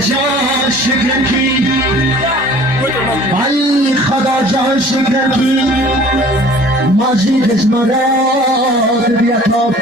جان شکر کی ای خدا جان شکر کی مجید مراد بیاتاب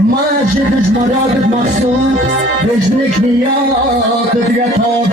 مجید مراد مقصود بجنک نیاد بیاتاب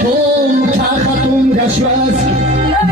توم تختون گشوز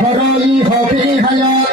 برای حابی حیات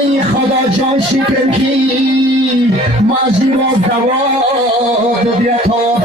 ای خدا جان شکر کی مجی و دواد بیتا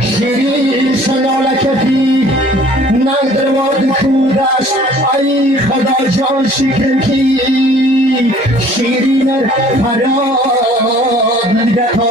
شیرین شلال کفی ننگ در واد کودش ای خدا جان شکر کی شیرین فراد نگتا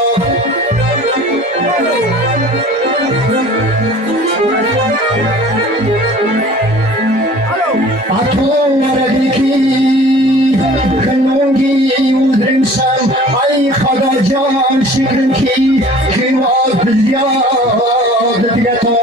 اتو ورگی کی کنونگی اودرمشم ای خدا جان شکر کی که واد بزیاد نگتا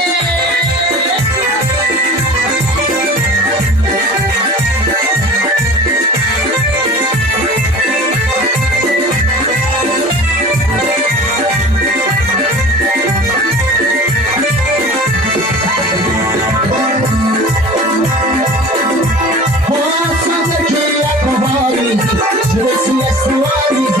Yes, you are.